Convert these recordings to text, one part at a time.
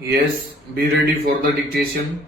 Yes, be ready for the dictation.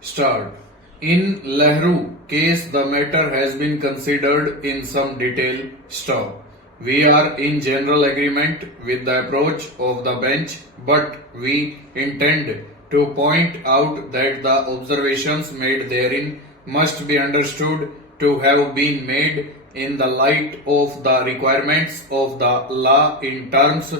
Start. In Lehru case, the matter has been considered in some detail. Stop. We are in general agreement with the approach of the bench, but we intend to point out that the observations made therein must be understood to have been made in the light of the requirements of the law in terms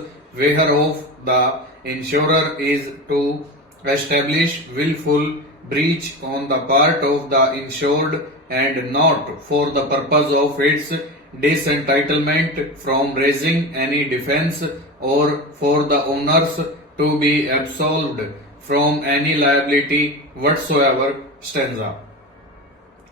whereof the insurer is to establish willful breach on the part of the insured and not for the purpose of its disentitlement from raising any defense or for the owners to be absolved from any liability whatsoever. Stanza.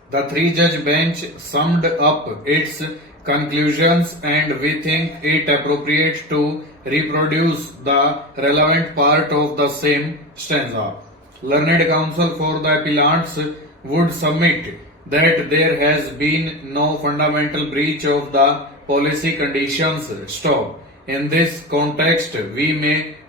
The three-judge bench summed up its conclusions and we think it appropriate to reproduce the relevant part of the same stanza. Learned counsel for the appellants would submit that there has been no fundamental breach of the policy conditions. Stop. In this context, we may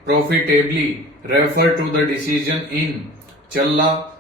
profitably refer to the decision in Challa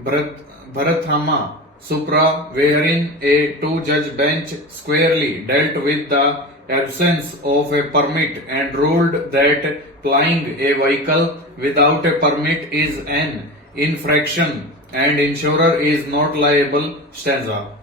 Bharathama Supra, wherein a two-judge bench squarely dealt with the absence of a permit and ruled that plying a vehicle without a permit is an infraction and insurer is not liable. Stanza.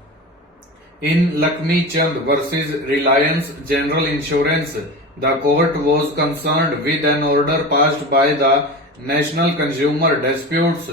In Lakshmi Chand versus Reliance General Insurance, the court was concerned with an order passed by the National Consumer Disputes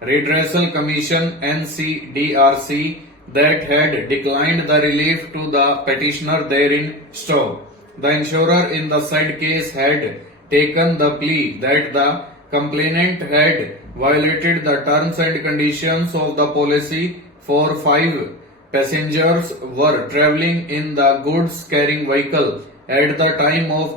Redressal Commission NCDRC that had declined the relief to the petitioner therein. Stop. The insurer in the said case had taken the plea that the complainant had violated the terms and conditions of the policy for 5 passengers were travelling in the goods carrying vehicle at the time of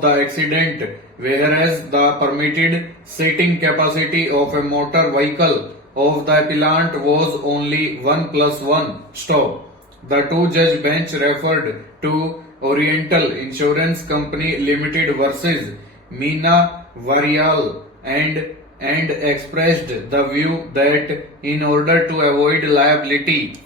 the accident, whereas the permitted seating capacity of a motor vehicle of the appellant was only 1+1. Stop. The two-judge bench referred to Oriental Insurance Company Limited versus Meena Varial and expressed the view that in order to avoid liability,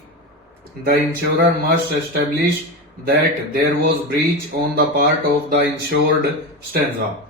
the insurer must establish that there was breach on the part of the insured. Stanza.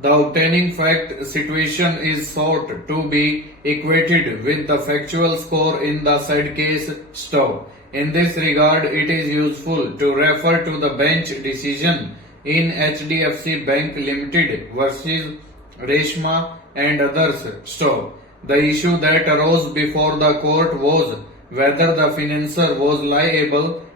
The obtaining fact situation is sought to be equated with the factual score in the said case. Stop. In this regard, it is useful to refer to the bench decision in HDFC Bank Limited versus Reshma and others. Stop. The issue that arose before the court was whether the financier was liable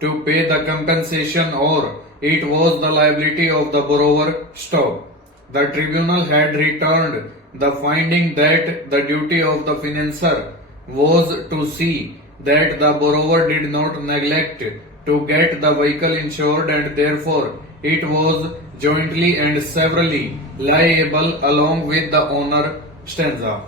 to pay the compensation or it was the liability of the borrower. Stop. The tribunal had returned the finding that the duty of the financier was to see that the borrower did not neglect to get the vehicle insured and therefore it was jointly and severally liable along with the owner. Stanza.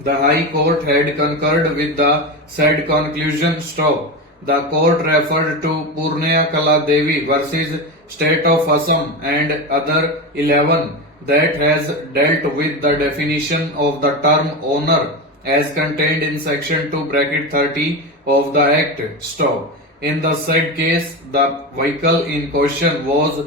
The High Court had concurred with the said conclusion. Stop. The court referred to Purnia Kala Devi versus State of Assam and other 11 that has dealt with the definition of the term owner as contained in section 2(30) of the Act. Stop. In the said case, the vehicle in question was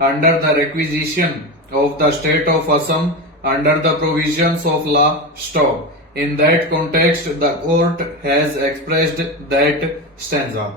under the requisition of the State of Assam under the provisions of law. Stop. In that context, the court has expressed that. Stanza.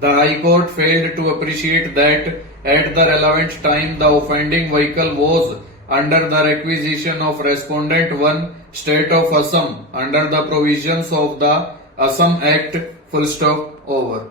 The High Court failed to appreciate that at the relevant time the offending vehicle was under the requisition of Respondent 1, State of Assam, under the provisions of the Assam Act. Full stop. Over.